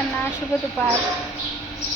सर्वांना शुभ दुपार.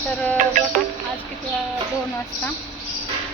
तर बघा आज किती 2 वाजता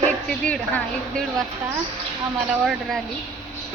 1 ते 1:30 वाजता आम्हाला ऑर्डर आली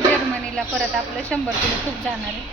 जर्मनीला. परत आपलं 100 किलो तूप जाणार आहे.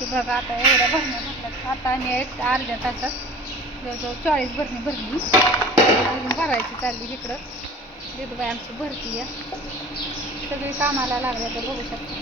ते बघा आता एवढ्या भरण्या भरल्यात. आता आणि एक अर्ध्या तासात जवळजवळ 40 भरणी भरली. अजून भरायची चालली. इकडं देदूबाई आमची भरती आहे. सगळी कामाला लागल्या तर बघू शकता.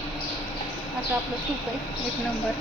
असं आपलं तूप आहे, एक नंबर.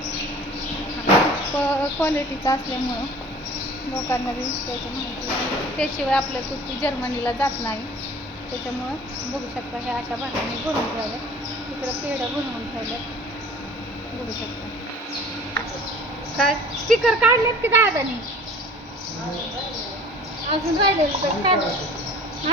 क्वालिटीचं असल्यामुळं लोकांना बी त्याची माहिती. त्याशिवाय आपलं तूप जर्मनीला जात नाही. त्याच्यामुळं बघू शकता हे अशा भांड्याने भरून ठेवल्या. तिकडं पेढं बनवून ठेवल्यात बघू शकता. काय स्टिकर काढलेत की दादानी? अजून राहिले तर काढ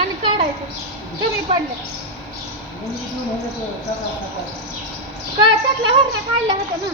आणि काढायचं कमी पडले का? त्यातल्या भरण्या काढल्या होत्या ना,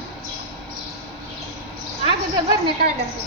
अगोदर भरण्या काढल्या होत्या.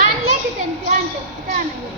आणले की त्यांनी ते आणतात ते आणले.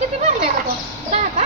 किती भरले का तो? 10 का?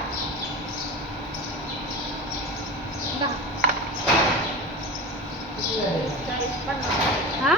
10. हा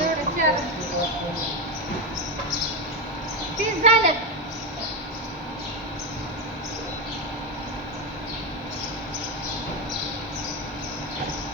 एवढे 4 30 झाले.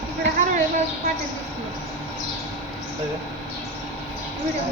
इकडे हरवळे माझी पाटील दिसली व्हिडिओ.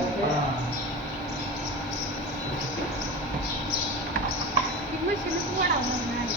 मशीनच वाढवणार नाही.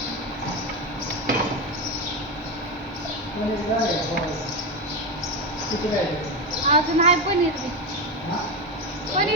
अजून आहे पनीर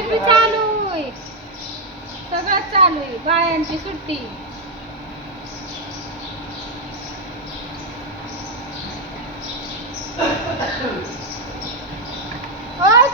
बी चालू आहे. सगळं चालू आहे. बायांची सुट्टी.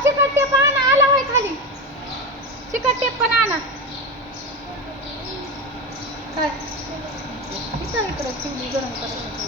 चिकट टेप आणा. आला होय खाली. चिकट टेप पण आणा. काय इकडे चिवडी गरम करायचं.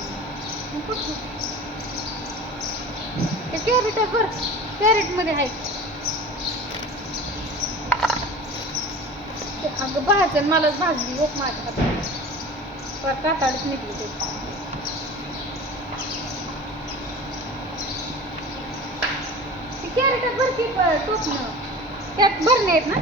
ते कॅरेट भर. कॅरेट मध्ये आहे. अगं भाजन मलाच भाजली एक माझ्या हातात. पर काटाडच निघली ते. कॅरेट भर की टोपणं. त्यात भरणे आहेत ना.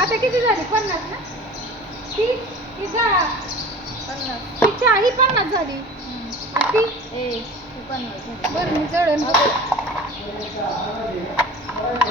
आता किती झाली? 50 ना. ती 50 ही 50 झाली. ती 50 झाली. बरं मी जळण.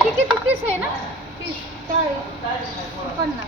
ती किती 30 आहे ना. 30 40 50.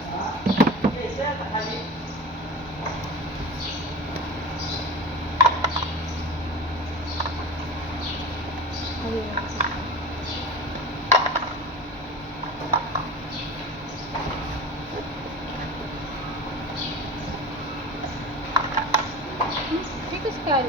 काय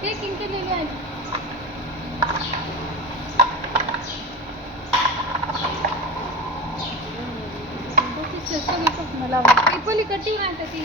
पॅकिंग केलेली आहे. सगळी स्वप्न लावून ती पलीकडची आणते ती.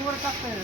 वर टाकताय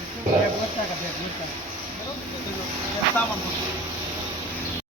सामान